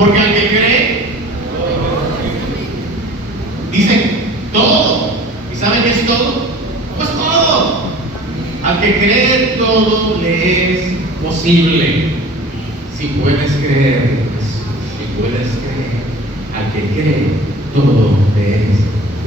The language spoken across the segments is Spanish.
Porque al que cree, dice todo. ¿Y saben qué es todo? Pues todo. Al que cree, todo le es posible. Si puedes creer, si puedes creer, al que cree, todo le es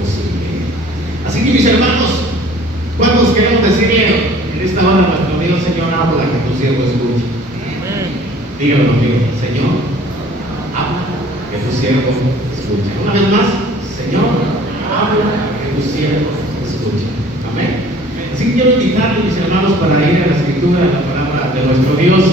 posible. Así que mis hermanos, ¿cuántos queremos decirle en esta hora a nuestro Dios, Señor, habla que tu siervo escuche? Dígalo conmigo, Señor, habla que tu siervo escuche. Una vez más, Señor, habla que tu siervo escuche. Amén. Así que quiero invitarles, mis hermanos, para ir a la escritura, a la palabra de nuestro Dios,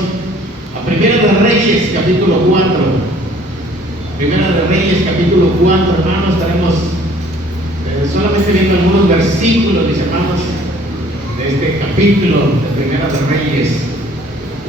a Primera de Reyes, capítulo 4. Primera de Reyes, capítulo 4, hermanos. Estaremos solamente viendo algunos versículos, mis hermanos, de este capítulo de Primera de Reyes.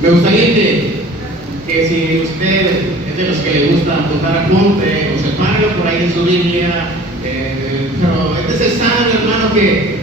Me gustaría que si usted es de los que le gusta apuntar apunte o separarlo por ahí en su Biblia, pero es necesario, hermano, que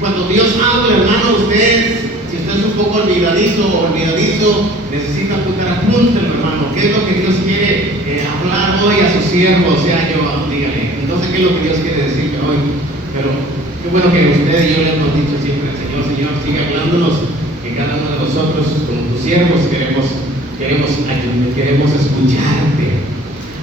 cuando Dios habla, hermano, usted, si usted es un poco olvidadizo o olvidadizo, necesita apuntar apunte, hermano. ¿Qué es lo que Dios quiere hablar hoy a su siervo? O sea, yo, dígale, entonces, ¿qué es lo que Dios quiere decirme hoy? Pero qué bueno que usted y yo le hemos dicho siempre, Señor, sigue hablándonos, que cada uno de nosotros, como tus siervos, queremos escucharte.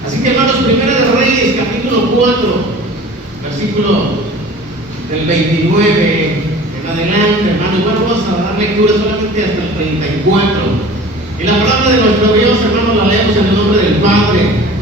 Así que, hermanos, Primera de Reyes, capítulo 4, versículo del 29 en adelante, hermano. Y bueno, vamos a dar lectura solamente hasta el 34. Y la palabra de nuestro Dios, hermano, la leemos en el nombre del Padre,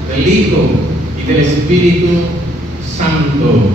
del Hijo y del Espíritu Santo.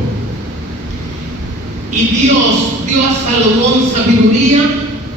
Y Dios dio a Salomón sabiduría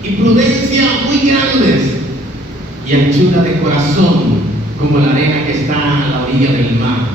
y prudencia muy grandes, y anchura de corazón como la arena que está a la orilla del mar.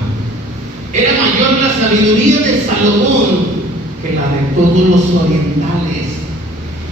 Era mayor la sabiduría de Salomón que la de todos los orientales,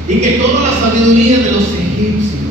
y que toda la sabiduría de los egipcios.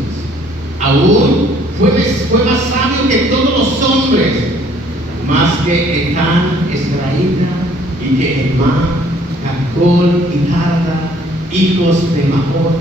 Aún fue más sabio que todos los hombres, más que Etán, Esraíta, y que Emá, Calcol y Tarda, hijos de Mahor.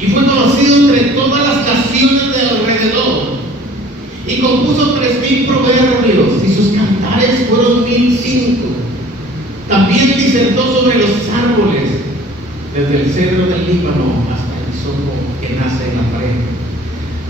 Y fue conocido entre todas las naciones de alrededor, y compuso 3,000 proverbios, y sus cantares fueron 1,005. También disertó sobre los árboles, desde el cedro del Líbano hasta el hisopo que nace en la pared.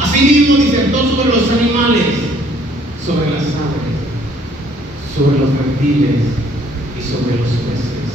Asimismo disertó sobre los animales, sobre las aves, sobre los reptiles y sobre los peces.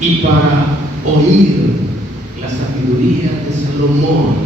Y para oír la sabiduría de Salomón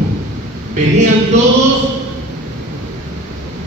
venían todos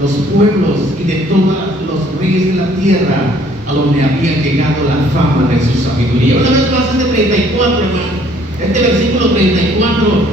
los pueblos y de todos los reyes de la tierra, a donde había llegado la fama de su sabiduría. Una vez más, este 34, hermano, este versículo 34,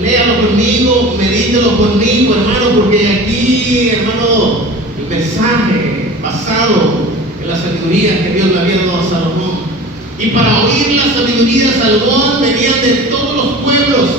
léalo conmigo, medítelo conmigo, hermano, porque aquí, hermano, el mensaje basado en la sabiduría que Dios le había dado a Salomón. Y para oír la sabiduría de Salomón venían de todos los pueblos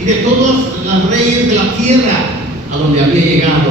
y de todos los reyes de la tierra, a donde había llegado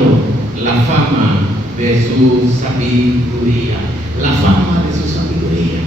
la fama de su sabiduría. La fama de su sabiduría.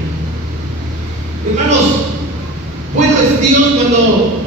Hermanos, bueno es Dios cuando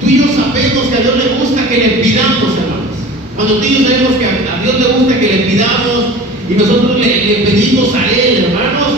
tú y yo sabemos que a Dios le gusta que le pidamos, hermanos. Cuando tú y yo sabemos que a Dios le gusta que le pidamos y nosotros le pedimos a Él, hermanos,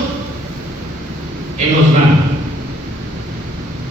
Él nos da.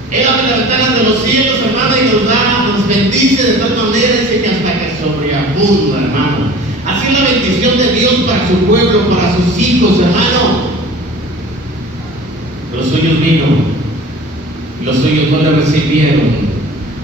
Él abre las ventanas de los cielos, hermano, y nos da, nos bendice de tal manera que hasta que sobreabunda, hermano. Así es la bendición de Dios para su pueblo, para sus hijos, hermano. Los suyos vino, y los suyos no le recibieron.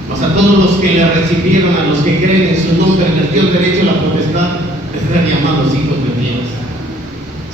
Mas a todos los que le recibieron, a los que creen en su nombre, les dio derecho a la potestad de ser llamados hijos de Dios.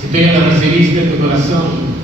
Si tú ya la recibiste en tu corazón,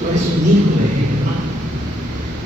tú eres un hijo de Dios, hermano.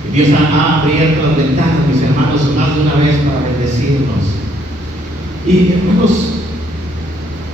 Y Dios ha abierto las ventanas, mis hermanos, más de una vez para bendecirnos. Y hermanos,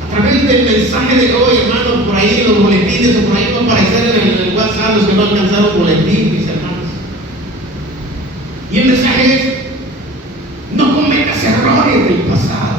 a través del mensaje de hoy, hermanos, por ahí los boletines, o por ahí va a aparecer en el WhatsApp los que no alcanzaron boletín, mis hermanos. Y el mensaje es: no cometas errores del pasado.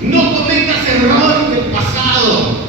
No cometas errores del pasado.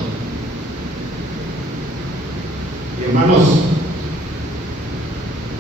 Y hermanos,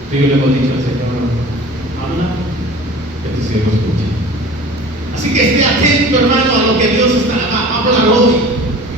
tú y yo le hemos dicho al Señor: habla, que tu siervo escuche. Así que esté atento, hermano, a lo que Dios va a hablar hoy,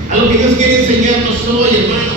a lo que Dios quiere enseñarnos hoy, hermano.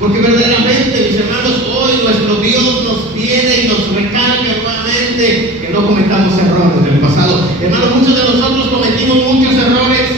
Porque verdaderamente, mis hermanos, hoy nuestro Dios nos viene y nos recalca nuevamente que no cometamos errores del pasado. Hermano, muchos de nosotros cometimos muchos errores.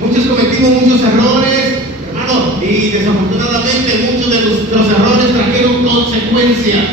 Muchos cometimos muchos errores, hermano, y desafortunadamente muchos de nuestros errores trajeron consecuencias.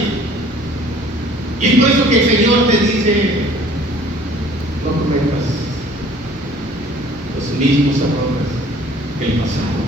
Y es por eso que el Señor te dice: no cometas los mismos errores que el pasado.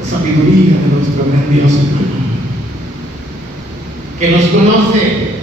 La sabiduría de nuestro gran Dios, hermano, que nos conoce,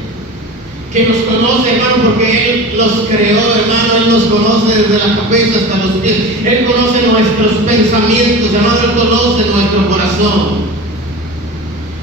hermano, porque Él los creó, hermano. Él nos conoce desde la cabeza hasta los pies. Él conoce nuestros pensamientos, hermano. Él conoce nuestro corazón.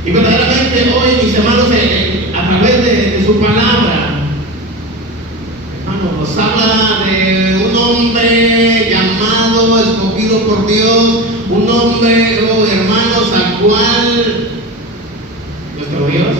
Y verdaderamente hoy, mis hermanos, a través de su palabra, hermano, nos habla de un hombre llamado, escogido por Dios, un hombre, hermanos, al cual nuestro Dios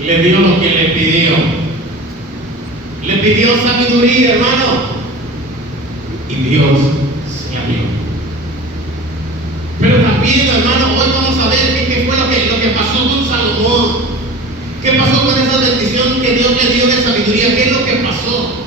le dio lo que le pidió. Le pidió sabiduría, hermano, y Dios se la dio. Pero también, hermano, hoy vamos a ver qué fue lo que pasó con Salomón. ¿Qué pasó con esa bendición que Dios le dio de sabiduría? ¿Qué es lo que pasó?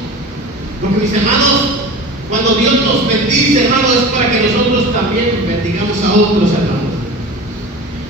Porque, mis hermanos, cuando Dios nos bendice, hermano, es para que nosotros también bendigamos a otros, hermanos.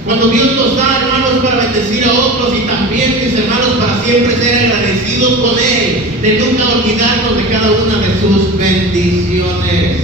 Cuando Dios nos da, hermanos, para bendecir a otros, y también, mis hermanos, para siempre ser agradecidos con Él, de nunca olvidarnos de cada una de sus bendiciones.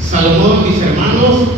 Salomón, mis hermanos,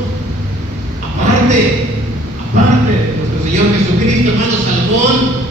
aparte de nuestro Señor Jesucristo, hermanos, Salomón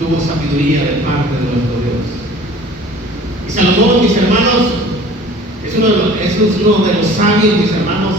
tuvo sabiduría de parte de nuestro Dios. Y Salomón, mis hermanos, es uno de los sabios, mis hermanos,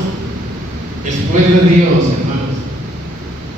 después de Dios, hermanos,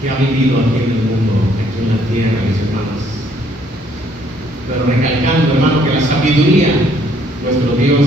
que ha vivido aquí en el mundo, aquí en la tierra, mis hermanos. Pero recalcando, hermano, que la sabiduría, nuestro Dios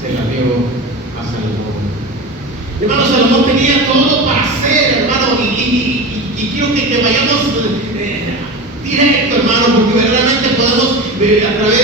se la dio a Salomón. Hermano, Salomón tenía todo para ser, hermano, y quiero que vayamos directo, hermano, porque verdaderamente podemos, a través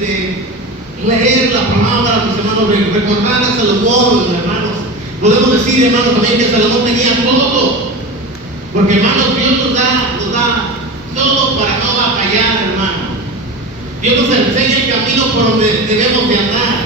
de leer la palabra, mis hermanos, recordar a Salomón, hermanos. Podemos decir, hermanos, también que Salomón tenía todo, porque, hermanos, Dios nos da todo para no batallar, hermano. Dios nos enseña el camino por donde debemos de andar.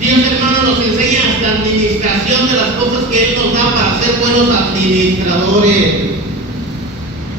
Dios, hermano, nos enseña hasta administración de las cosas que Él nos da para ser buenos administradores.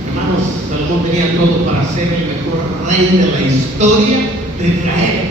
Hermanos, Salomón tenía todo para ser el mejor rey de la historia de Israel.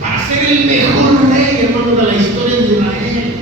Para ser el mejor rey, hermano, de la historia de Israel.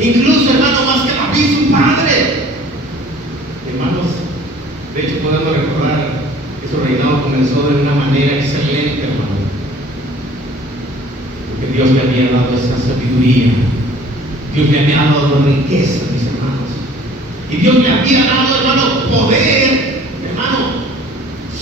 Incluso, hermano, más que David, su padre. Hermanos, de hecho podemos recordar que su reinado comenzó de una manera excelente, hermano. Porque Dios le había dado esa sabiduría. Dios le había dado riqueza, mis hermanos. Y Dios le había dado, hermano, poder, hermano,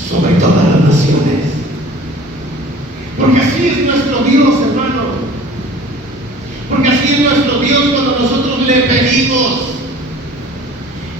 sobre todas las naciones. Porque así es nuestro Dios, hermano. Porque así es nuestro Dios cuando nosotros le pedimos.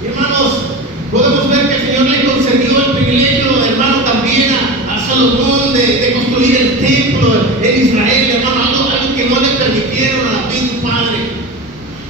Y, hermanos, podemos ver que el Señor le concedió el privilegio, hermano, también a Salomón de construir el templo en Israel, hermano, algo que no le permitieron a David, su padre.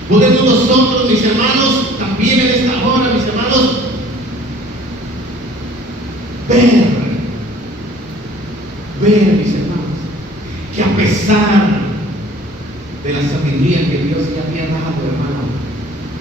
Podemos nosotros, mis hermanos, también en esta hora, mis hermanos, ver, mis hermanos, que a pesar de la sabiduría que Dios le había dado, hermano,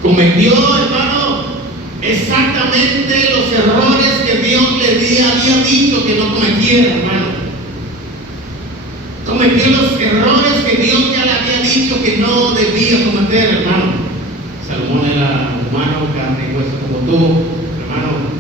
cometió, hermano, exactamente los errores que Dios le había dicho que no cometiera, hermano. Cometió los errores que Dios ya le había dicho que no debía cometer, hermano. Salomón era humano, carne y hueso como tú, hermano.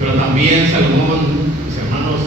Pero también Salomón, mis hermanos,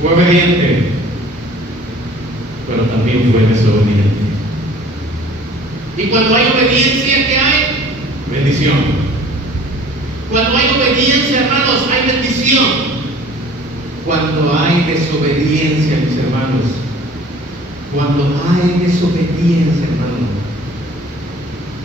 fue obediente, pero también fue desobediente. Y cuando hay obediencia, ¿qué hay? Bendición. Cuando hay obediencia, hermanos, hay bendición. Cuando hay desobediencia, mis hermanos, cuando hay desobediencia, hermano,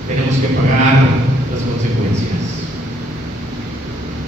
tenemos que pagar las consecuencias.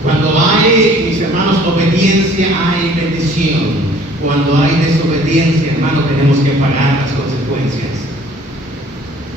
Cuando hay hay, mis hermanos, obediencia, hay bendición. Cuando hay desobediencia, hermano, tenemos que pagar las consecuencias.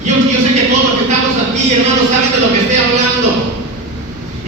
Yo sé que todos los que estamos aquí, hermanos, saben de lo que estoy hablando.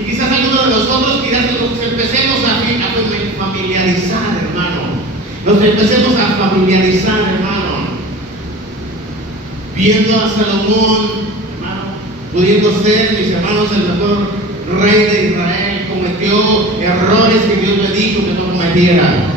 Y quizás algunos de nosotros, quizás nos empecemos a familiarizar, hermano. Nos empecemos a familiarizar, hermano. Viendo a Salomón, hermano, pudiendo ser, mis hermanos, el mejor rey de Israel, cometió errores que Dios le dijo que no cometiera.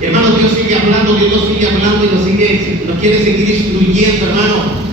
Hermano, Dios sigue hablando y nos quiere seguir instruyendo, hermano,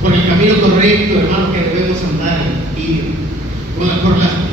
por el camino correcto, hermano, que debemos andar y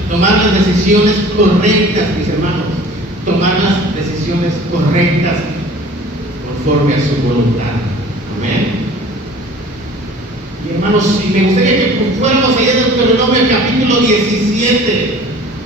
tomar las decisiones correctas, mis hermanos, tomar las decisiones correctas conforme a su voluntad. Amén. Y hermanos, me gustaría que fuéramos allá de Deuteronomio capítulo 17.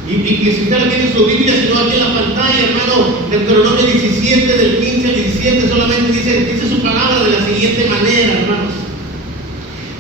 Y que si usted lo tiene en su Biblia, si no aquí en la pantalla, hermano, Deuteronomio 17, del 15 al 17, solamente dice su palabra de la siguiente manera, hermanos.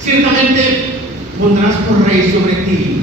Ciertamente pondrás por rey sobre ti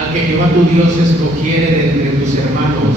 al que Jehová tu Dios escogiere de entre tus hermanos.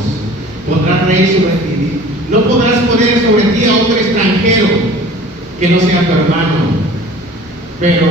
Pondrás rey sobre ti. No podrás poner sobre ti a hombre extranjero que no sea tu hermano, pero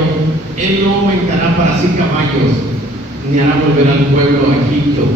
él no aumentará para sí caballos, ni hará volver al pueblo a Egipto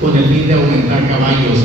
con el fin de aumentar caballos.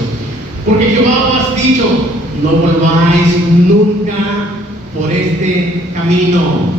Porque Jehová os has dicho: no volváis nunca por este camino,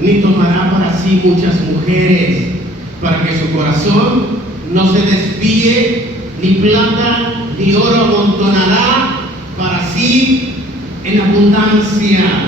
ni tomará para sí muchas mujeres, para que su corazón no se desvíe, ni plata ni oro amontonará para sí en abundancia.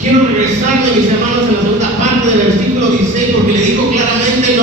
Quiero regresarme, mis hermanos, a la segunda parte del versículo 16, porque le digo claramente: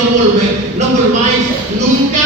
no volváis nunca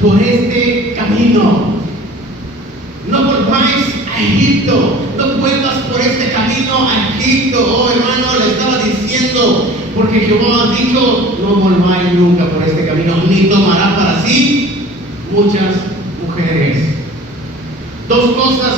por este camino. No volváis a Egipto, no vuelvas por este camino a Egipto. Oh, hermano, le estaba diciendo, porque Jehová ha dicho: no volváis nunca por este camino, ni tomará para sí muchas mujeres. Dos cosas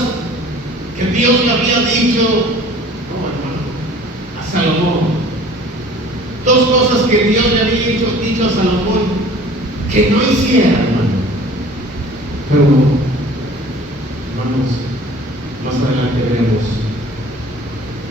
que Dios le había dicho, Salomón. Dos cosas que Dios le había dicho a Salomón que no hiciera, hermano. Pero, hermanos, más adelante veremos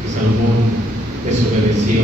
que Salomón desobedeció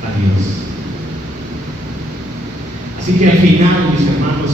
a Dios. Así que al final, mis hermanos,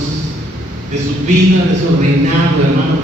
de su vida, de su reinado, hermano,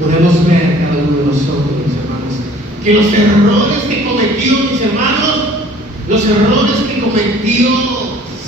podemos ver cada uno de nosotros, mis hermanos, que los errores que cometió, mis hermanos, los errores que cometió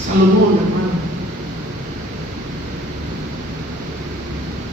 Salomón, hermano,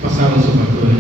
pasaron su factura.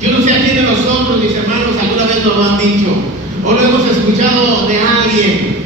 Yo no sé a quién de nosotros, mis hermanos, alguna vez nos lo han dicho o lo hemos escuchado de alguien.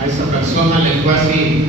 A esa persona le fue así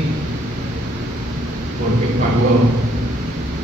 porque pagó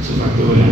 su factura.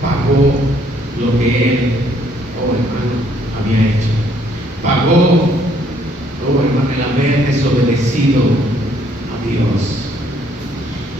Pagó lo que él, hermano, había hecho. Pagó, hermano, el haber desobedecido a Dios.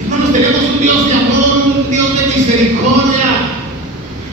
Hermanos, tenemos un Dios de amor, un Dios de misericordia,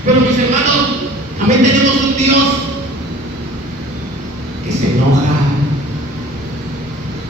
pero mis hermanos, también tenemos un Dios que se enoja.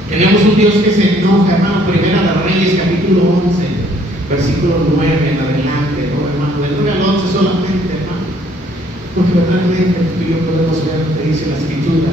Tenemos un Dios que se enoja, hermano. Primera de Reyes, capítulo 11, versículo 9 en adelante, hermano, del 9 al 11 solamente, hermano, porque verdaderamente tú y yo podemos ver lo que dice la Escritura.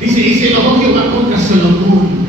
Dice, enojó Jehová contra Salomón.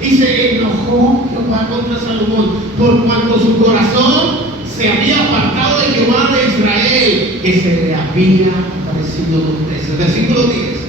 Se enojó Jehová contra Salomón por cuanto su corazón se había apartado de Jehová de Israel, que se le había aparecido dos veces. Versículo 10.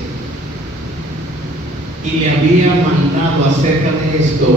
Y le había mandado acerca de esto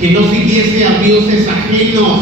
que no siguiese a dioses ajenos,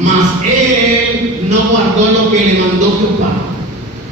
mas él no guardó lo que le mandó Jehová.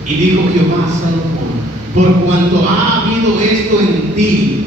Y dijo Jehová a Salomón: por cuanto ha habido esto en ti,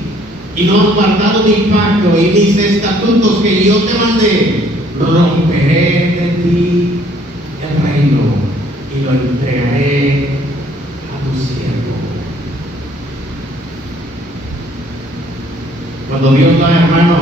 y no has guardado mi pacto y mis estatutos que yo te mandé, romperé de ti el reino y lo entregaré a tu siervo. Cuando Dios da, hermano,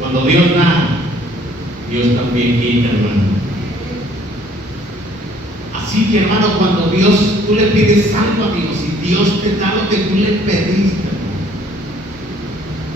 cuando Dios da, Dios también quita, hermano. Así que, hermano, cuando tú le pides algo a Dios y Dios te da lo que tú le pediste.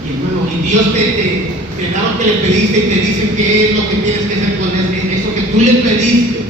Y hermano, y Dios te da lo que le pediste y te dice qué es lo que tienes que hacer con eso que tú le pediste.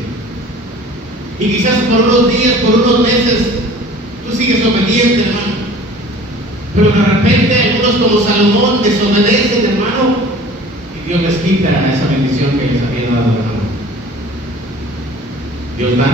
Y quizás por unos días, por unos meses, tú sigues obediente, hermano. Pero de repente algunos como Salomón desobedecen, hermano, y Dios les quita esa bendición que les había dado, hermano. Dios da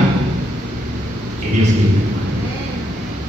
y Dios quita, hermano.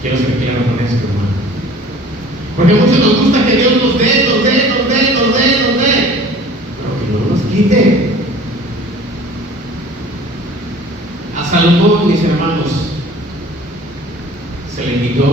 Quiero ser claro con esto, hermano. Porque a muchos nos gusta que Dios nos dé, pero que no nos quite. A Salomón, mis hermanos, se le quitó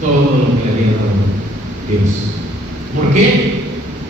todo lo que le había dado Dios. ¿Por qué?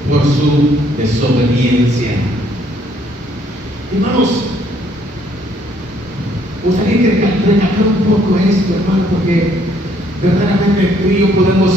Por su desobediencia. Hermanos, me gustaría que recalcar un poco esto, hermano, porque verdaderamente tú y yo podemos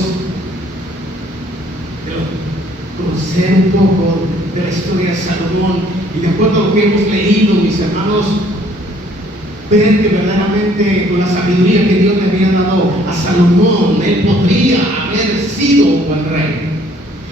conocer un poco de la historia de Salomón y de acuerdo a lo que hemos leído, mis hermanos, ver que verdaderamente con la sabiduría que Dios le había dado a Salomón, él podría haber sido un buen rey.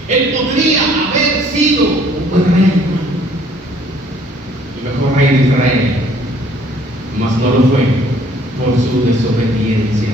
Él podría haber sido un buen rey, hermano. El mejor rey de Israel, mas no lo fue por su desobediencia.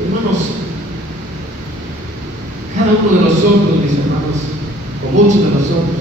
Hermanos, cada uno de nosotros, mis hermanos, o muchos de nosotros,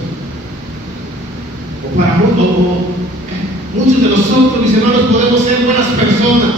muchos de nosotros, mis hermanos, podemos ser buenas personas.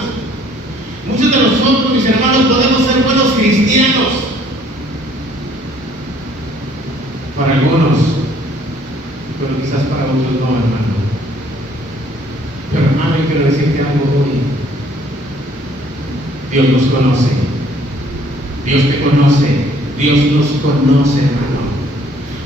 Muchos de nosotros, mis hermanos, podemos ser buenos cristianos. Para algunos, pero quizás para otros no, hermano. Pero hermano, yo quiero decirte algo hoy. Dios nos conoce. Dios te conoce. Dios nos conoce, hermano.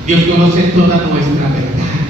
Dios conoce toda nuestra verdad.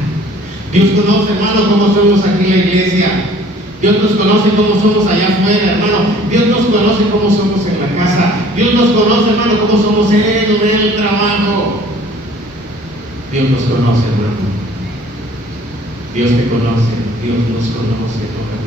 Dios conoce, hermano, cómo somos aquí en la iglesia. Dios nos conoce cómo somos allá afuera, hermano. Dios nos conoce cómo somos en la casa. Dios nos conoce, hermano, cómo somos en el trabajo. Dios nos conoce, hermano. Dios te conoce. Dios nos conoce, hermanos.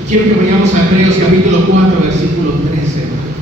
Y quiero que vayamos a Hebreos capítulo 4, versículo 13, hermano.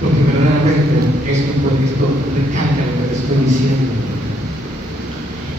Porque verdaderamente esto recalca lo que te estoy diciendo.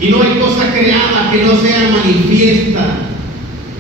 Y no hay cosa creada que no sea manifiesta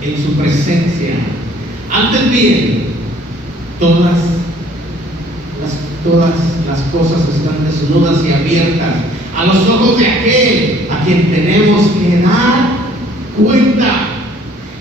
en su presencia. Antes bien, todas las cosas están desnudas y abiertas a los ojos de aquel a quien tenemos que dar cuenta.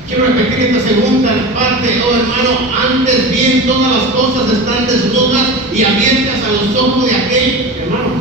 Quiero repetir esta segunda parte, oh hermano, antes bien todas las cosas están desnudas y abiertas a los ojos de aquel, hermano,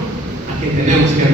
a quien tenemos que dar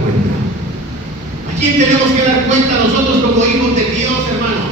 cuenta. ¿A quién tenemos que dar cuenta nosotros como hijos de Dios, hermano?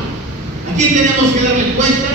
¿A quién tenemos que darle cuenta?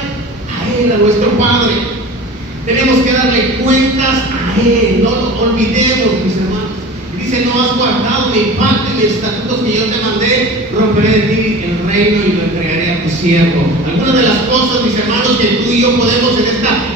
A Él, a nuestro Padre. Tenemos que darle cuentas a Él, no lo olvidemos, mis hermanos. Dice, no has guardado mi pacto y mis estatutos que yo te mandé, romperé de ti el reino y lo entregaré a tu siervo. Algunas de las cosas, mis hermanos, que tú y yo podemos en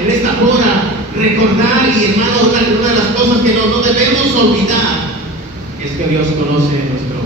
esta hora recordar, y hermanos, una de las cosas que no debemos olvidar es que Dios conoce nuestro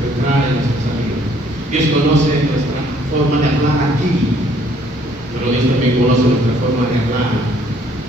entrar en nuestra salida. Dios conoce nuestra forma de hablar aquí, pero Dios también conoce nuestra forma de hablar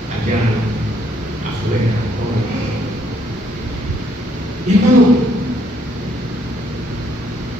allá afuera. Y hermano,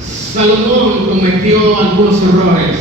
Salomón cometió algunos errores.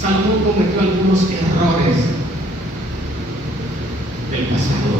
Salomón cometió algunos errores del pasado,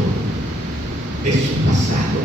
de su pasado.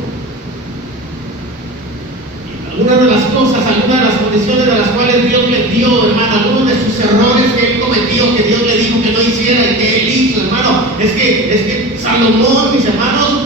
Y algunas de las cosas, algunas de las condiciones de las cuales Dios le dio, hermano, algunos de sus errores que él cometió, que Dios le dijo que no hiciera y que él hizo, hermano, es que Salomón, mis hermanos,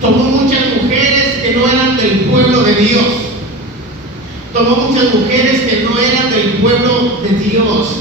tomó muchas mujeres que no eran del pueblo de Dios. Tomó muchas mujeres que no eran del pueblo de Dios.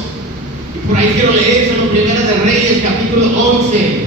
Y por ahí quiero leer eso en Primera de Reyes, capítulo 11,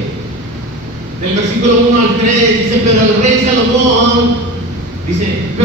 del versículo 1 al 3. Dice, pero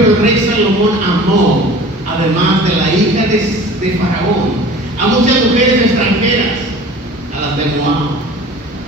el rey Salomón amó, además de la hija de Faraón, a muchas mujeres extranjeras, a las de Moab,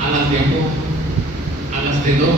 a las de Amón, a las de Edom,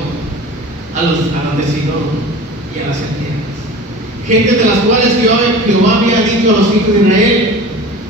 a las de Sidón y a las heteas, gente de las cuales Jehová había dicho a los hijos de Israel: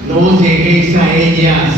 no os lleguéis a ellas,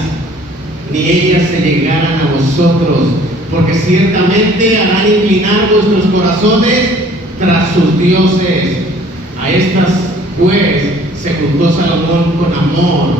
ni ellas se llegaran a vosotros, porque ciertamente harán inclinar vuestros corazones tras sus dioses. A estas pues se juntó Salomón con amor,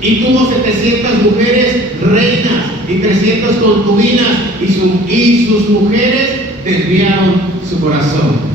y tuvo 700 mujeres reinas y 300 concubinas, y sus mujeres desviaron su corazón.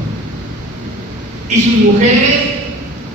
Y sus mujeres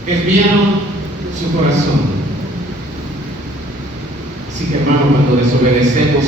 desviaron su corazón. Así que, hermano, cuando desobedecemos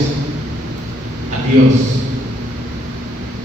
a Dios,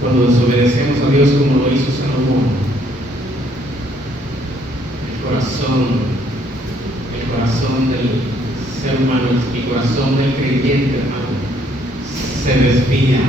cuando desobedecemos a Dios como lo hizo Salomón, el corazón del ser humano, el corazón del creyente, hermano, se desvía.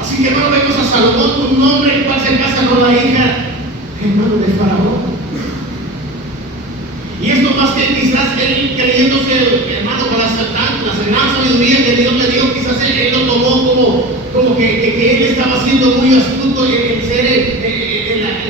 Así que, hermano, vemos a Salomón, un hombre el cual se casa con la hija, hermano, de Faraón. Y esto más que quizás él creyéndose, hermano, con la gran sabiduría que Dios le dio, quizás él lo tomó como que él estaba siendo muy astuto en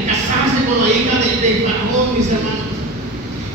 casarse con la hija de Faraón, mis hermanos.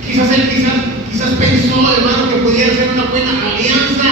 Quizás pensó, hermano, que pudiera ser una buena alianza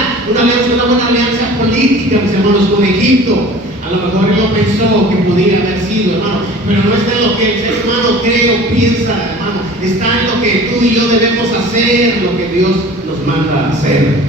política, mis hermanos, con Egipto. A lo mejor él lo pensó que podía haber sido, hermano, pero no está en lo que el ser humano cree o piensa, hermano. Está en lo que tú y yo debemos hacer, lo que Dios nos manda a hacer.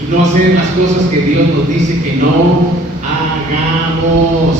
Y no hacer las cosas que Dios nos dice que no hagamos.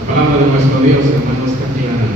La palabra de nuestro Dios, hermano, está clara.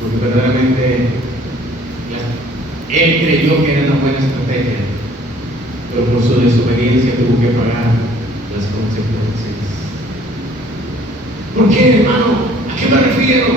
Porque verdaderamente él creyó que era una buena estrategia, pero por su desobediencia tuvo que pagar las consecuencias. ¿Por qué, hermano? ¿A qué me refiero?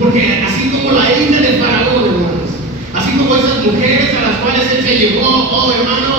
Porque así como la hija de Faraón, hermanos, así como esas mujeres a las cuales él se llevó, oh hermano,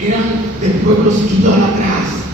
eran de pueblos idólatras.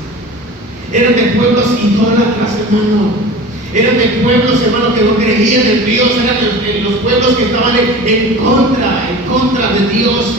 Eran de pueblos idólatras, hermano. Eran de pueblos, hermano, que no creían en Dios. Eran los pueblos que estaban en contra de Dios.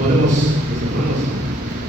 Podemos, hermanos,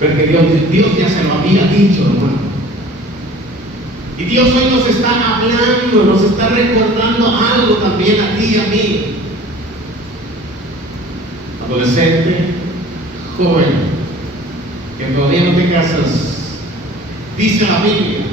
ver que Dios ya se lo había dicho, hermano. Y Dios hoy nos está hablando, nos está recordando algo también a ti y a mí. Adolescente, joven, que todavía no te casas, dice la Biblia,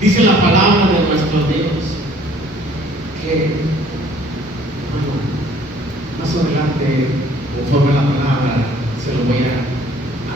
dice la palabra de nuestro Dios, que, bueno, más adelante, conforme la palabra, se lo voy a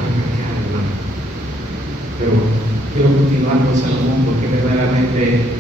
recalcar, hermano. Pero quiero continuar con Salomón, porque verdaderamente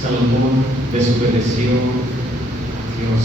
Salomón desobedeció a Dios.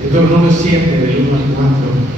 Deuteronomio 7, del 1 al 4.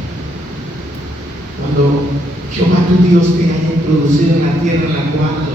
Cuando Jehová tu Dios te haya introducido en la tierra en la cual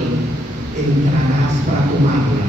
entrarás para tomarla,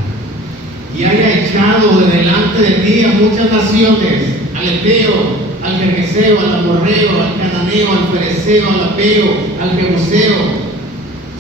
y haya echado de delante de ti a muchas naciones, al Eteo, al Gergeseo, al Amorreo, al Cananeo, al Fereceo, al Apeo, al Jebuseo,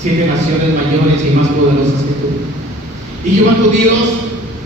7 naciones mayores y más poderosas que tú, y Jehová tu Dios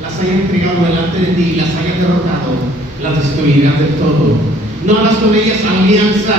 las haya entregado delante de ti y las haya derrotado, las destruirás del todo. No harás con ellas alianza.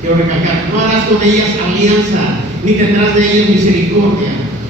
Quiero recalcar, no harás con ellas alianza, ni tendrás de ellas misericordia,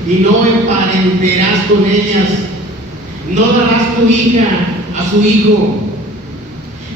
y no emparenterás con ellas. No darás tu hija a su hijo,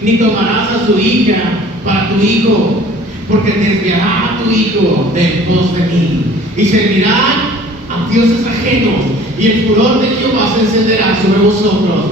ni tomarás a su hija para tu hijo, porque desviará a tu hijo del pos de mí, y servirá a dioses ajenos, y el furor de Jehová se encenderá sobre vosotros,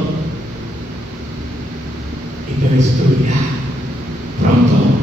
y te destruirá pronto.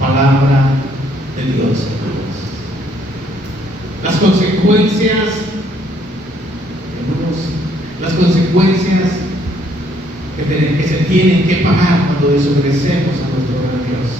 Palabra de Dios, hermanos. Las consecuencias, hermanos, las consecuencias que se tienen que pagar cuando desobedecemos a nuestro gran Dios.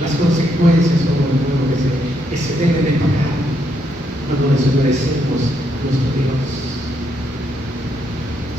Las consecuencias, como hermano, que se deben de pagar cuando desobedecemos a nuestro Dios.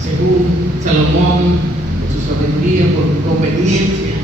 Según Salomón, con su sabiduría, por conveniencia,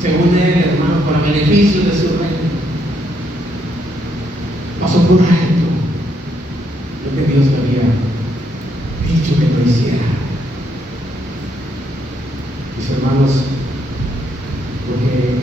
según él, hermano, para beneficio de su reino, pasó por alto lo que Dios le había dicho que no hiciera. Mis hermanos, porque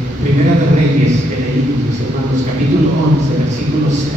11, versículo 6.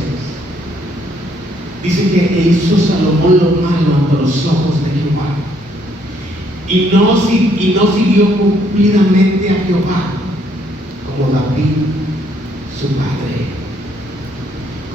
Dice que hizo Salomón lo malo ante los ojos de Jehová. Y no siguió cumplidamente a Jehová como David su padre.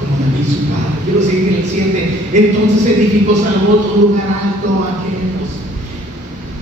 Como David su padre. Yo lo sé que en el 7. Entonces edificó Salomón un lugar alto a Jehová.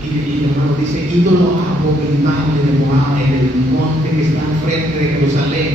Y hermano dice, ídolo abominable de Moab, en el monte que está enfrente de Jerusalén.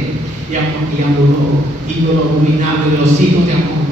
Y adoró ídolo abominable de los hijos de Amón.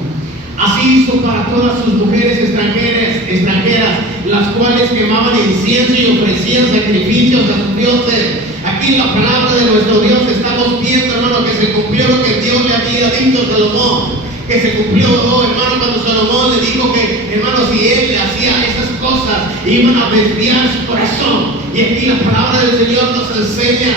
Así hizo para todas sus mujeres extranjeras, las cuales quemaban incienso y ofrecían sacrificios a sus dioses. Aquí en la palabra de nuestro Dios estamos viendo, hermano, que se cumplió lo que Dios le había dicho a Salomón. Que se cumplió, hermano, cuando Salomón le dijo que, hermano, si él le hacía esas cosas, iban a desviar su corazón. Y aquí la palabra del Señor nos enseña,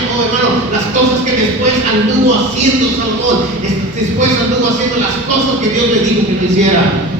hermano, las cosas que después anduvo haciendo Salomón. Después anduvo haciendo las cosas que Dios le dijo que no hiciera.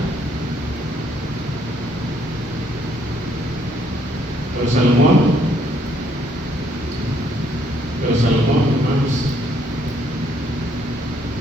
Pero Salomón, hermanos,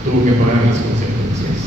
tuvo que pagar las consecuencias.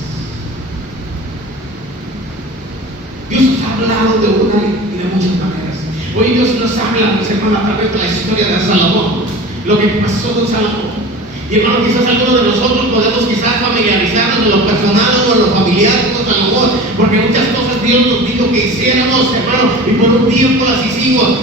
Dios nos ha hablado de una y de muchas maneras. Hoy Dios nos habla, mis hermanos, a través de la historia de Salomón, lo que pasó con Salomón. Y hermano, quizás algunos de nosotros podemos quizás familiarizarnos en lo personal o en lo familiar con Salomón, porque muchas cosas Dios nos dijo que hiciéramos, hermano, y por un tiempo las hicimos,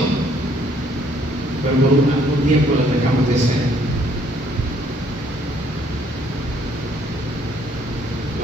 pero por algún tiempo las dejamos de hacer.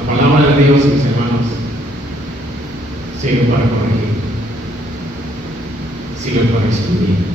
La palabra de Dios, mis hermanos, sirve para corregir, sirve para instruir.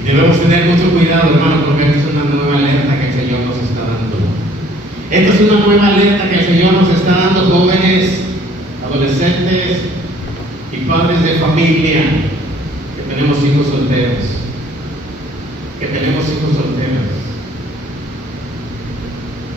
Y debemos tener mucho cuidado, hermano, porque esta es una nueva alerta que el Señor nos está dando. Esta es una nueva alerta que el Señor nos está dando, jóvenes, adolescentes y padres de familia, que tenemos hijos solteros.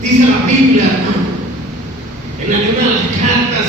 Dice la Biblia, hermano, en una de las cartas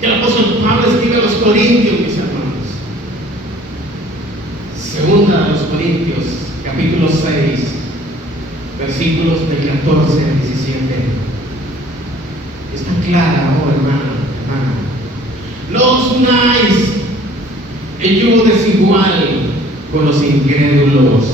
que el apóstol Pablo escribe a los Corintios, mis hermanos. Segunda de los Corintios, capítulo 6, versículos del 14 al 17. Está clara, hermano. No os unáis en yugo desigual con los incrédulos,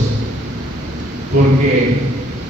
porque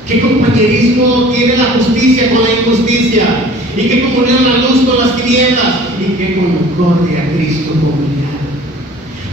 ¿qué compañerismo tiene la justicia con la injusticia? ¿Y qué comunión la luz con las tinieblas? ¿Y qué concordia Cristo con el diablo?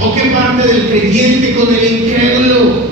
¿O qué parte del creyente con el incrédulo?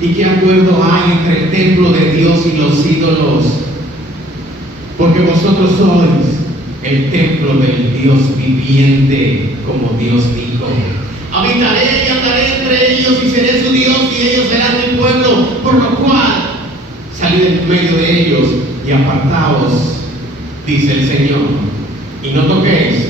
¿Y qué acuerdo hay entre el templo de Dios y los ídolos? Porque vosotros sois el templo del Dios viviente, como Dios dijo. Habitaré y andaré entre ellos y seré su Dios y ellos serán mi pueblo, por lo cual salid en medio de ellos y apartaos, dice el Señor, y no toquéis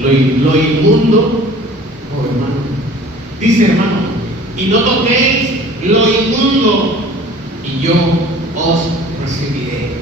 lo inmundo, hermano, dice hermano, y no toquéis lo inmundo, y yo os recibiré.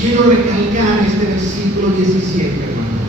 Quiero recalcar este versículo 17, hermano.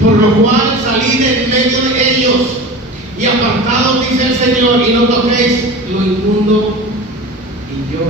Por lo cual salid en medio de ellos y apartados, dice el Señor, y no toquéis lo inmundo, y yo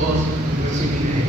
os recibiré.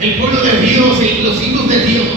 El pueblo de Dios y los hijos de Dios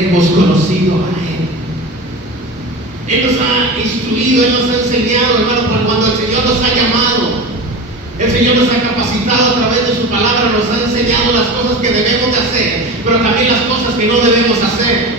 hemos conocido a Él. Él nos ha instruido, Él nos ha enseñado, hermano, para cuando el Señor nos ha llamado. El Señor nos ha capacitado a través de su palabra, nos ha enseñado las cosas que debemos de hacer, pero también las cosas que no debemos hacer.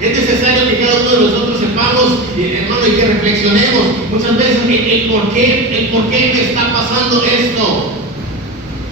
Es necesario que cada uno de nosotros sepamos, hermano, y que reflexionemos muchas veces el por qué me está pasando esto.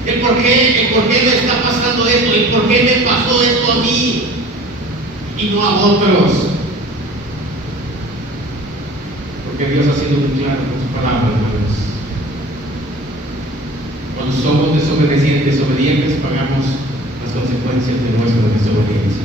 El por qué me está pasando esto, el por qué me pasó esto a mí y no a otros. Porque Dios ha sido muy claro con su palabra, hermanos. Cuando somos desobedientes, pagamos las consecuencias de nuestra desobediencia.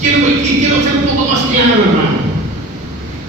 Y quiero ser un poco más claro, hermano.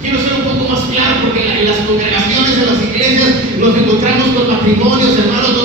Quiero ser un poco más claro, porque en las congregaciones, en las iglesias, nos encontramos con matrimonios, hermanos,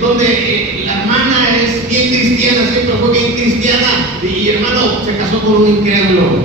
donde la hermana es bien cristiana, siempre fue bien cristiana, y hermano, se casó con un incrédulo.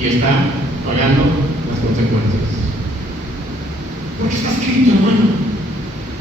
Y está pagando las consecuencias. Porque está escrito, hermano,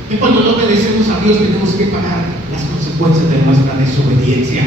que cuando no obedecemos a Dios tenemos que pagar las consecuencias de nuestra desobediencia.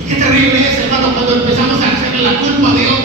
Y qué terrible es, hermano, cuando empezamos a hacerle la culpa a Dios.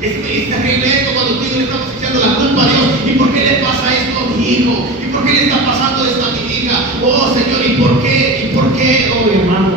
Es terrible esto cuando tú y yo le estamos echando la culpa a Dios. ¿Y por qué le pasa esto a mi hijo? ¿Y por qué le está pasando esto a mi hija? Oh Señor, ¿y por qué? ¿Y por qué? Oh hermano,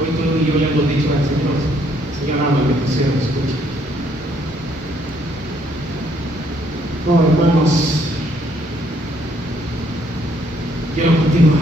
hoy tú y yo le hemos dicho al Señor, Señor, háblame, que sea, escucha. Oh hermanos, quiero continuar,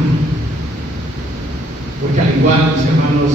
porque al igual, mis hermanos,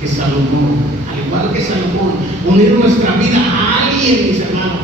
que Salomón, unir nuestra vida a alguien, mis hermanos,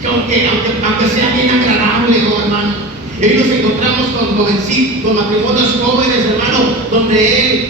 que aunque sea bien agradable, oh hermano, y nos encontramos con matrimonios jóvenes, hermano, donde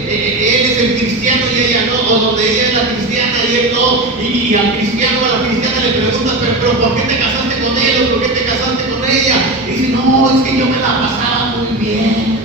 él es el cristiano y ella no, o donde ella es la cristiana y él no, y al cristiano o a la cristiana le preguntas, pero ¿por qué te casaste con él o por qué te casaste con ella? Y dice, no, es que yo me la pasaba muy bien.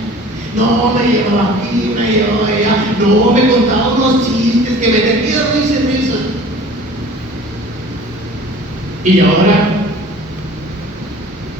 No, me llevaba aquí, me llevaba allá. No, me contaba unos chistes que me tenía risa en risa. Y ahora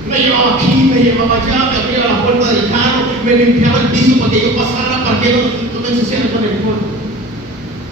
me llevaba aquí, me llevaba allá, me abría la puerta del carro, me limpiaba el piso para que yo pasara, para que no me ensuciara con el polvo.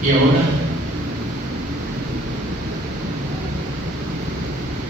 Y ahora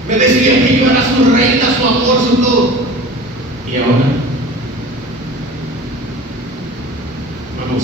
me decía que yo era su reina, su amor, su todo. Y ahora, vamos,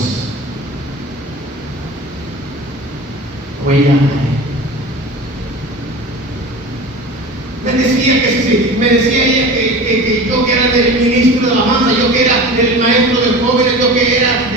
oiga, me decía ella que yo que era el ministro de alabanza, yo que era el maestro de jóvenes, yo que era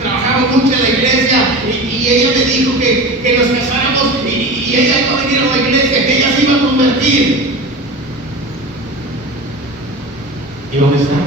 trabajaba mucho en la iglesia, y ella me dijo que nos casáramos y ella iba a venir a la iglesia, que ella se iba a convertir. ¿Y dónde está?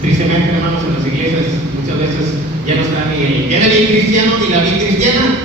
Tristemente, hermanos, en las iglesias muchas veces ya no está ni el bien cristiano, ni la bien cristiana,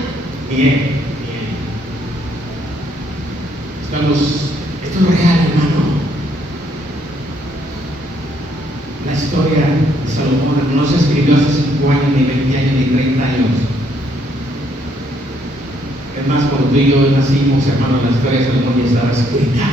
ni él. Esto es real, hermano. La historia de Salomón no se escribió hace 5 años, ni 20 años, ni 30 años. Es más, cuando tú y yo nacimos, hermano, la historia de Salomón ya estaba escrita.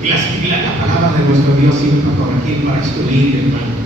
Y la palabra de nuestro Dios sirve para corregir, para instruir, hermano.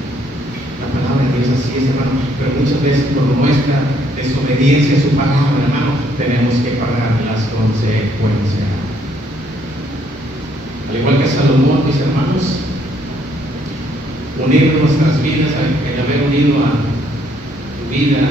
La palabra de Dios así es, hermano. Pero muchas veces por nuestra desobediencia a su palabra, hermano, tenemos que pagar las consecuencias. Al igual que Salomón, mis hermanos, unir nuestras vidas, el haber unido a tu vida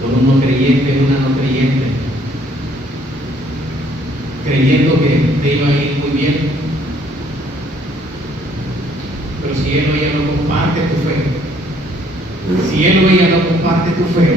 con un no creyente y una no creyente, creyendo que te iba a ir muy bien, pero si él o ella no comparte tu fe,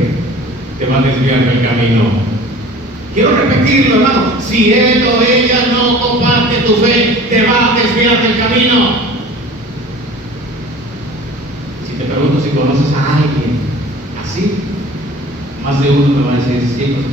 te va a desviar del camino. Quiero repetirlo, hermano, si él o ella no comparte tu fe, te va a desviar del camino. Si te pregunto si conoces a alguien así, más de uno me va a decir, sí, pues,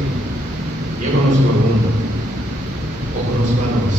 yo conozco a uno, o conozco a dos,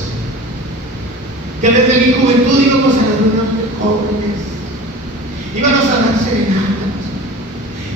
que desde mi juventud íbamos a las reuniones de jóvenes, íbamos a dar serenatas,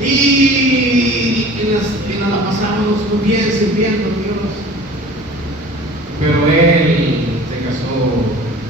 y nos la pasábamos muy bien sirviendo a Dios. Pero él se casó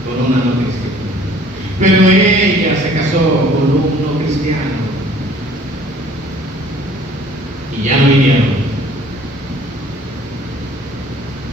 con una no cristiana, pero ella se casó con un no cristiano, y ya no vinieron.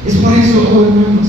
Es por eso, oh hermanos,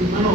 hermano,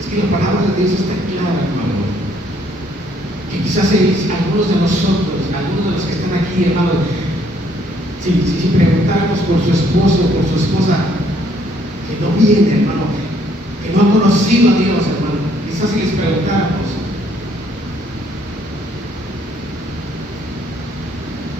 es que la palabra de Dios está clara, hermano, que quizás algunos de nosotros, algunos de los que están aquí, hermano, si preguntáramos por su esposo o por su esposa que no viene, hermano, que no ha conocido a Dios, hermano, quizás si les preguntáramos,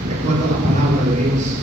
de acuerdo a la palabra de Dios,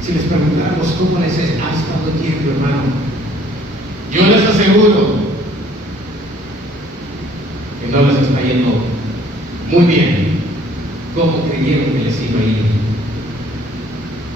si les preguntáramos cómo les ha estado yendo, hermano, yo les aseguro que no les está yendo muy bien, como creyeron que les iba a ir.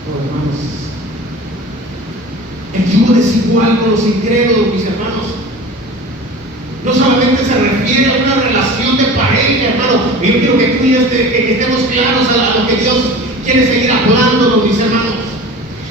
Oh, hermanos, el yugo desigual con los incrédulos, mis hermanos, no solamente se refiere a una relación de pareja, hermano. Yo quiero que tú y yo que estemos claros a lo que Dios quiere seguir hablándonos, mis hermanos.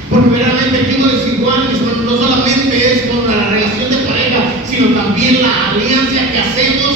Porque verdaderamente aquí no es igual, mis hermanos, no solamente es con la relación de pareja, sino también la alianza que hacemos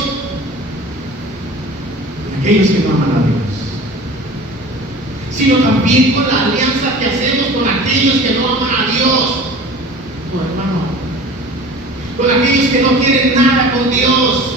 con aquellos que no aman a Dios. Sino también con la alianza que hacemos con aquellos que no aman a Dios. No, hermano. Con aquellos que no quieren nada con Dios.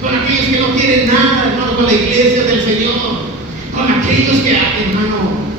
Con aquellos que no quieren nada, hermano, con la iglesia del Señor. Con aquellos que, hermano,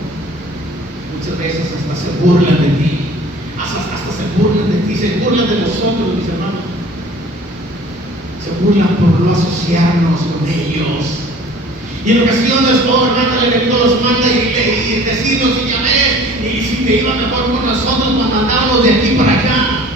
muchas veces hasta se burlan de ti. Hasta se burlan de ti, se burlan de nosotros, mis hermanos. Se burlan por no asociarnos con ellos. Y en ocasiones, hermano, el enemigo los manda y decirnos, y ya ves, y si te iba mejor con nosotros cuando andábamos de aquí para acá.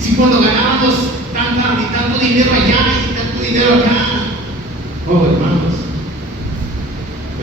Si cuando ganábamos tanto dinero allá y tanto dinero acá. Oh, hermanos,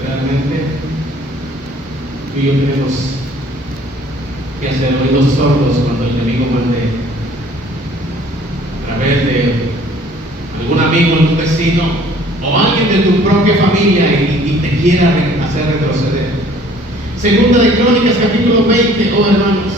realmente tú y yo tenemos que hacer oídos sordos cuando el enemigo mande a través de algún amigo, algún vecino o alguien de tu propia familia y te quiera hacer retroceder. Segunda de Crónicas, capítulo 20, oh hermanos,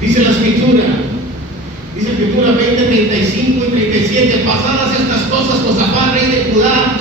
dice la escritura 20, 35 y 37, pasadas estas cosas, Josafat, rey de Judá,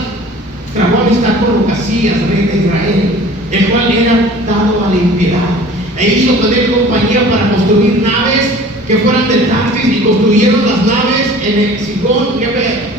trabó amistad con Ocasías, rey de Israel, el cual era dado a la impiedad, e hizo con él compañía para construir naves que fueran de Tarsis, y construyeron las naves en el Sigón Geber.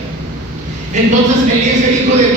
Entonces Eliezer, hijo de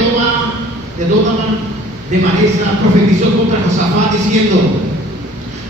Dodama, de Maresa, profetizó contra Josafat diciendo: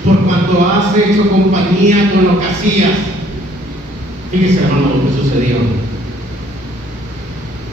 por cuanto has hecho compañía con Ocasías. Fíjese, hermano, lo que sucedió.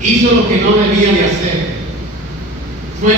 Hizo lo que no debía de hacer. Fue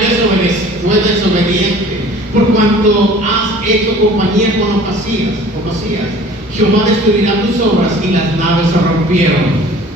desobediente. Por cuanto has hecho compañía con Ocasías, Jehová destruirá tus obras, y las naves se rompieron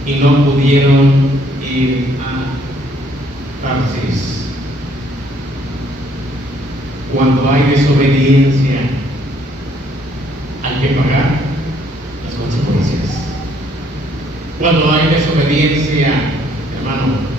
y no pudieron ir a Tarsis. Cuando hay desobediencia, hay que pagar las consecuencias. Cuando hay desobediencia, hermano,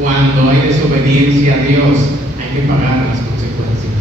cuando hay desobediencia a Dios, hay que pagar las consecuencias.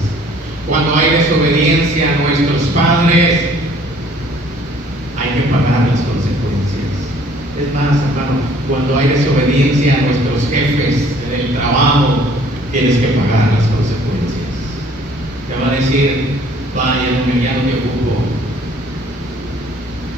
Cuando hay desobediencia a nuestros padres, hay que pagar las consecuencias. Es más, hermano, cuando hay desobediencia a nuestros jefes en el trabajo, tienes que pagar las consecuencias. Te va a decir: vaya, ya no te ocupo,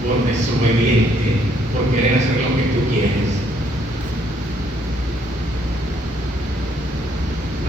por desobediente, por querer hacer lo que tú quieres.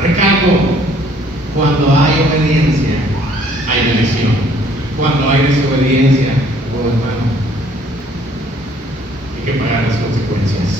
Recalco, cuando hay obediencia, hay bendición. Cuando hay desobediencia, oh hermano, hay que pagar las consecuencias.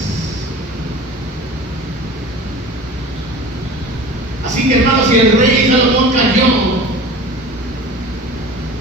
Así que, hermanos, si el rey Salomón cayó,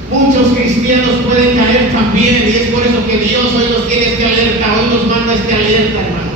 muchos cristianos pueden caer también, y es por eso que Dios hoy nos tiene este alerta, hoy nos manda este alerta, hermano.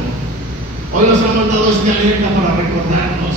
Hoy nos ha mandado este alerta para recordarnos.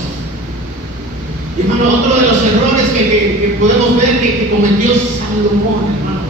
Y, hermano, otro de los errores que podemos ver que cometió Salomón, hermano,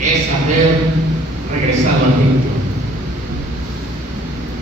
es haber regresado a Egipto.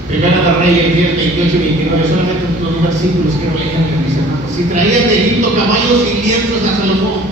Primera de Reyes 10, 28 y 29, solamente los versículos quiero leerles, mis hermanos. Si traían de Egipto caballos y lienzos a Salomón,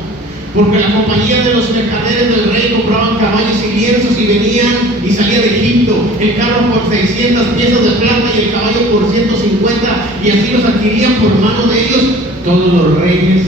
porque la compañía de los mercaderes del rey compraban caballos y lienzos y venían y salía de Egipto, el carro por 600 piezas de plata y el caballo por 150, y así los adquirían por mano de ellos todos los reyes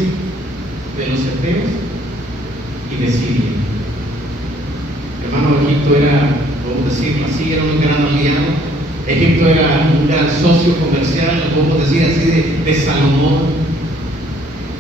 de los heteos y de Siria. Hermano, Egipto era, podemos decirlo así, era un gran aliado. Egipto era un gran socio comercial, lo podemos decir así, de Salomón.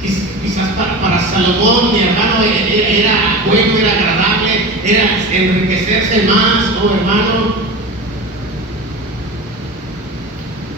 Quizás para Salomón, mi hermano, era bueno, era agradable, era enriquecerse más, oh hermano.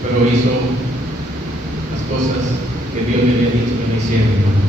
Pero hizo las cosas que Dios le había dicho que no hiciera, hermano.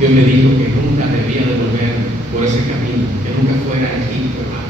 Dios le dijo que nunca debía de volver por ese camino, que nunca fuera a Egipto, hermano.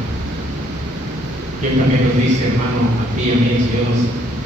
Dios también nos dice, hermano, a ti y a mí, Dios,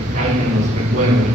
recálcanos, recuerda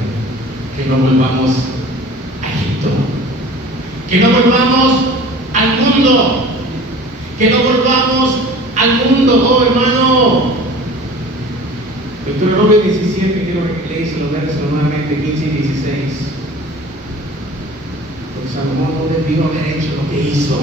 que no volvamos a Egipto, que no volvamos al mundo, que no volvamos al mundo, oh hermano. Deuteronomio 17, quiero que leáis los versos nuevamente, 15 y 16. Porque Salomón no debió haber hecho lo que hizo,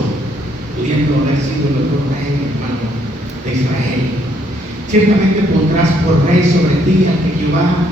pudiendo haber sido el otro rey, hermano, de Israel. Ciertamente pondrás por rey sobre ti al que Jehová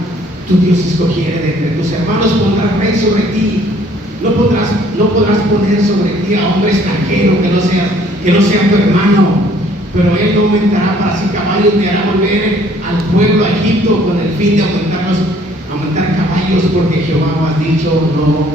tu Dios escogiere de entre tus hermanos, pondrás rey sobre ti. No podrás poner sobre ti a hombre extranjero que no sea tu hermano, pero él no aumentará para sí caballos, ni hará volver al pueblo a Egipto con el fin de aumentar caballos, porque Jehová ha dicho: no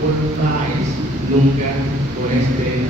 volváis nunca por este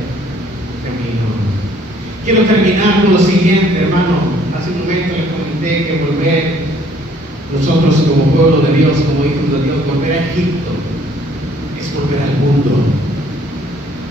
camino. Quiero terminar con lo siguiente, hermano. Hace un momento les comenté que volver, nosotros como pueblo de Dios, como hijos de Dios, volver a Egipto es volver al mundo.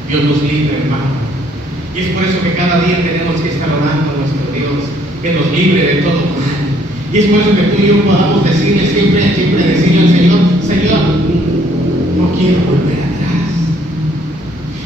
Dios nos libre, hermano. Y es por eso que cada día tenemos que estar orando a nuestro Dios, que nos libre de todo mal. Y es por eso que tú y yo podamos decirle siempre decirle al Señor: Señor, no quiero volver atrás.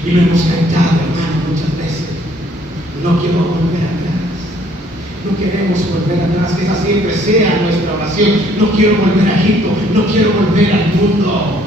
Y lo hemos cantado, hermano, muchas veces. No quiero volver atrás. No queremos volver atrás, que esa siempre sea nuestra oración. No quiero volver a Egipto, no quiero volver al mundo.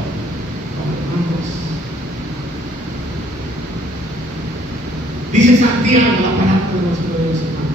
Dice Santiago, la palabra de nuestro Dios, hermano,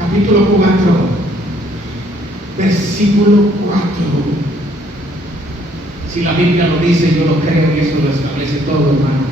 capítulo 4, versículo 4. Si la Biblia lo dice, yo lo creo y eso lo establece todo, hermano.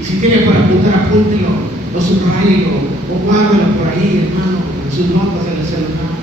Y si tiene para apuntar, apúntelo, o subrayelo, o guárdalo por ahí, hermano, en sus notas en el celular.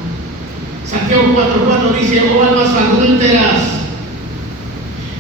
Santiago 4:4 dice: oh almas adúlteras,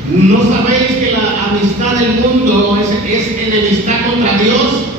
¿no sabéis que la amistad del mundo es enemistad contra Dios?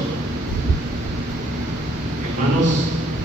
Hermanos,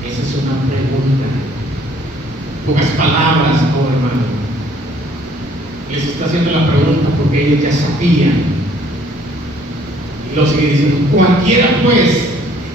esa es una pregunta. Pocas palabras, oh hermano. Les está haciendo la pregunta porque ellos ya sabían. Y lo sigue diciendo: cualquiera pues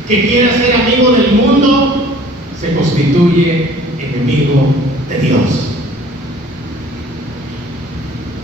que quiera ser amigo del mundo se constituye enemigo de Dios.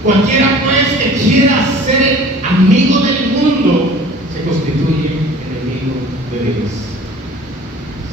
Cualquiera pues que quiera ser amigo del mundo se constituye enemigo de Dios.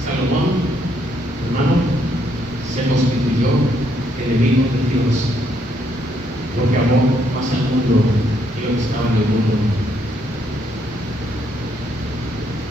Salomón, hermano, se constituyó enemigo de Dios porque amó más al mundo y lo que estaba en el mundo.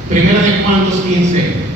Primera de Juan 2:15.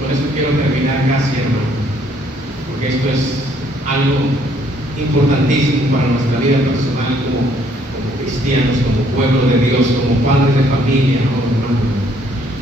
Por eso quiero terminar casi, hermano, porque esto es algo importantísimo para nuestra vida personal como cristianos, como pueblo de Dios, como padres de familia, ¿no, hermano?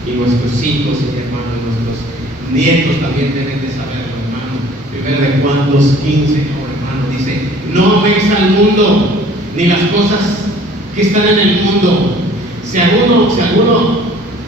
Y nuestros hijos, hermano, y nuestros nietos también deben de saberlo, hermano. Primera de Juan 2:15, ¿no, hermano? Dice: no améis al mundo, ni las cosas que están en el mundo. Si alguno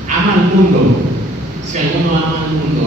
ama al mundo,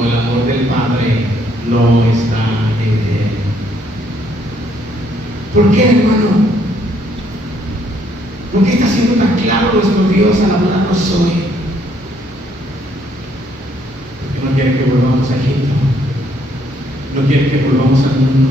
el amor del Padre no está en él. ¿Por qué, hermano? ¿Por qué está siendo tan claro nuestro Dios al hablarnos hoy? Porque no quiere que volvamos a Egipto, no quiere que volvamos al mundo.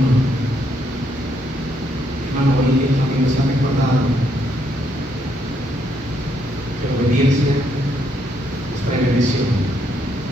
Hermano, hoy también nos ha recordado que la obediencia nos trae bendición,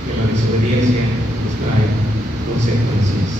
que la desobediencia nos trae consecuencias.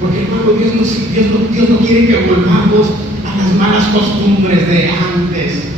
Porque, hermano, Dios no quiere que volvamos a las malas costumbres de antes.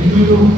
Hermano,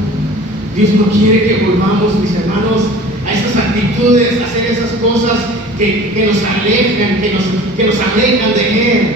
Dios no quiere que volvamos, mis hermanos, a esas actitudes, a hacer esas cosas que nos alejan, que nos alejan de Él.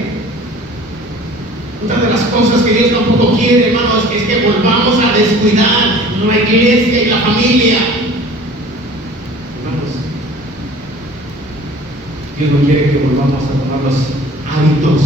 Una de las cosas que Dios tampoco quiere, hermanos, es que volvamos a descuidar la iglesia y la familia. Hermanos, Dios no quiere que volvamos a tomar los hábitos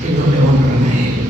que no le honran a Él,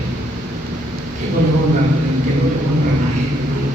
que no le honran a Él, hermano.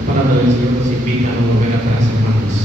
La palabra del Señor nos invita a no volver atrás, hermanos.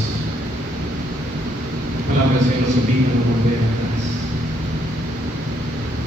La palabra del Señor nos invita a no volver atrás.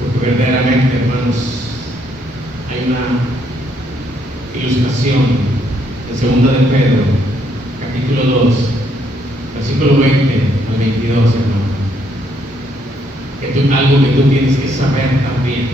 Porque verdaderamente, hermanos, hay una ilustración en 2 de Pedro, capítulo 2, versículo 20 al 22, hermano. Algo que tú tienes que saber también,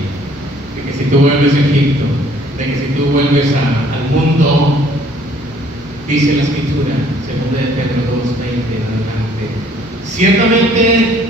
de que si tú vuelves a Egipto, de que si tú vuelves al mundo, dice la Escritura, 2 de Pedro 2:20 en adelante, ciertamente,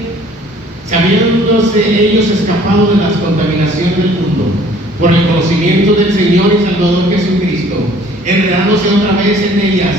habiéndose ellos escapado de las contaminaciones del mundo, por el conocimiento del Señor y Salvador Jesucristo, enredándose otra vez en ellas,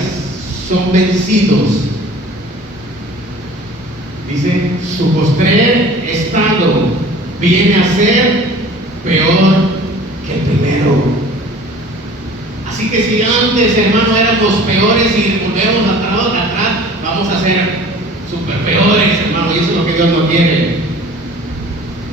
son vencidos. Dice, su postrer estado viene a ser peor que el primero. Así que si antes, hermano, éramos peores y volvemos atrás, vamos a ser super peores, hermano, y eso es lo que Dios no quiere.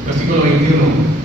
Versículo 21.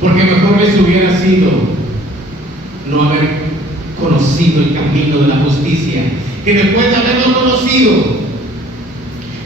Porque mejor les hubiera sido no haber conocido el camino de la justicia, que después de haberlo conocido,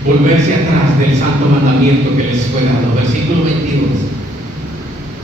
volverse atrás del santo mandamiento que les fue dado. Versículo 22.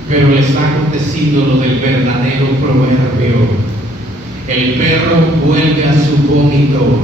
Pero les ha acontecido lo del verdadero proverbio: el perro vuelve a su vómito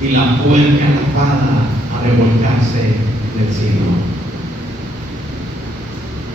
y la puerca lavada a revolcarse en el cielo.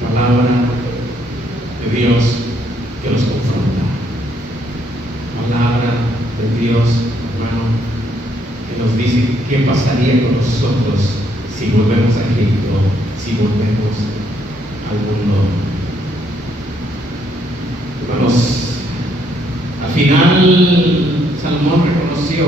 Palabra de Dios que los confronta. Palabra de Dios, hermano, que nos dice qué pasaría con nosotros si volvemos a Egipto, si volvemos al mundo. Hermanos, al final Salomón reconoció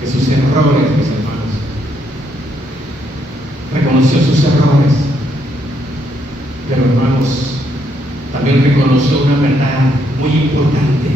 que sus errores, mis hermanos, reconoció sus errores, pero hermanos, también reconoció una verdad muy importante,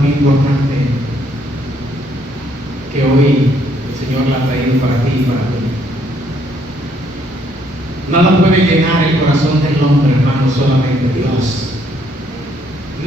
muy importante, que hoy el Señor la ha traído para ti y para mí. Nada puede llenar el corazón del hombre, hermano, solamente Dios.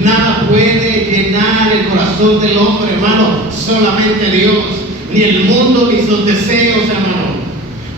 Nada puede llenar el corazón del hombre, hermano, solamente Dios. Ni el mundo ni sus deseos, hermano,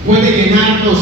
puede llenarnos.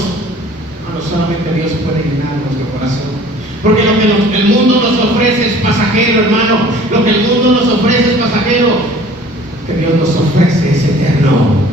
Hermano, solamente Dios puede llenar nuestro corazón. Porque lo que el mundo nos ofrece es pasajero, hermano. Lo que el mundo nos ofrece es pasajero. Lo que Dios nos ofrece es eterno.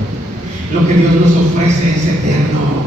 Lo que Dios nos ofrece es eterno.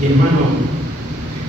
Y hermano,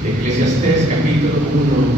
Eclesiastés capítulo 1,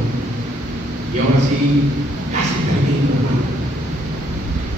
y ahora sí, casi termino, hermano.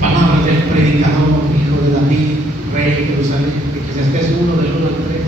Palabras del predicador, hijo de David, rey de Jerusalén. Eclesiastés 1, del 1 al 3.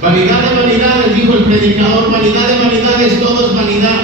Vanidad de vanidades, dijo el predicador, vanidad de vanidades, todo es vanidad.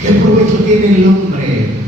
¿Qué provecho tiene el hombre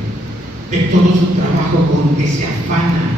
de todo su trabajo con que se afana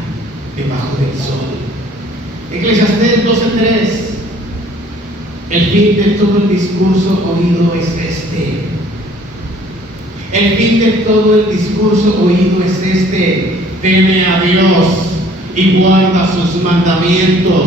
debajo del sol? Eclesiastés 12:3. El fin de todo el discurso oído es este. El fin de todo el discurso oído es este: teme a Dios y guarda sus mandamientos,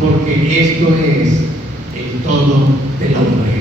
porque esto es el todo del hombre.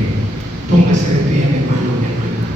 Póngase de pie, mi hermano, mi hermana.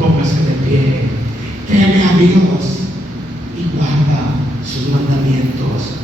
Póngase de pie. Teme a Dios y guarda sus mandamientos,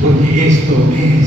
porque esto es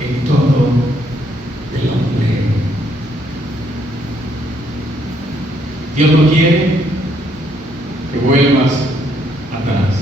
el todo del hombre. Dios no quiere que vuelvas atrás.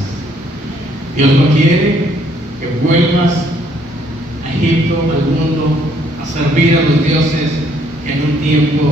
Dios no quiere que vuelvas a Egipto, al mundo, a servir a los dioses que en un tiempo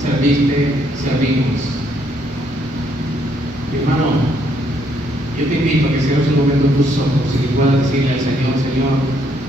servimos. Mi hermano, yo te invito a que cierres un momento tus ojos y puedas decirle al Señor: Señor,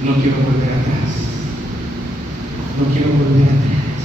no quiero volver atrás. No quiero volver atrás.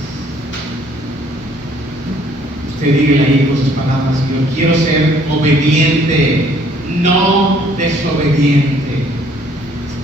Usted dígale ahí con sus palabras: yo quiero ser obediente, no desobediente.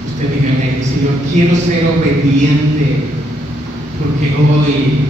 Usted dígale ahí: Señor, quiero ser obediente, porque hoy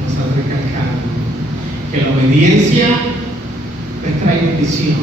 nos está recalcando que la obediencia me trae bendición,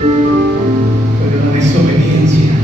pero la desobediencia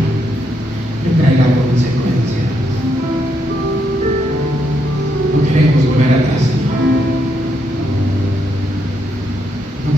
me traerá consecuencias. No queremos volver atrás, Señor. No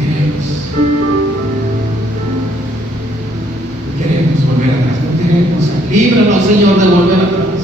queremos volver atrás. No queremos. Líbranos, Señor, de volver atrás.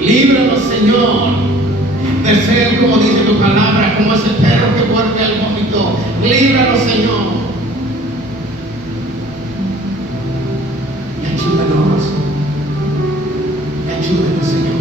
Líbranos, Señor, de ser, como dice tu palabra, como ese perro que vuelve al vómito. Líbranos, Señor. Y ayúdanos. Y ayúdanos, Señor.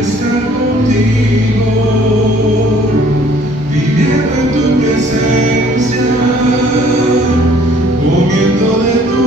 estar contigo, viviendo en tu presencia, comiendo de tu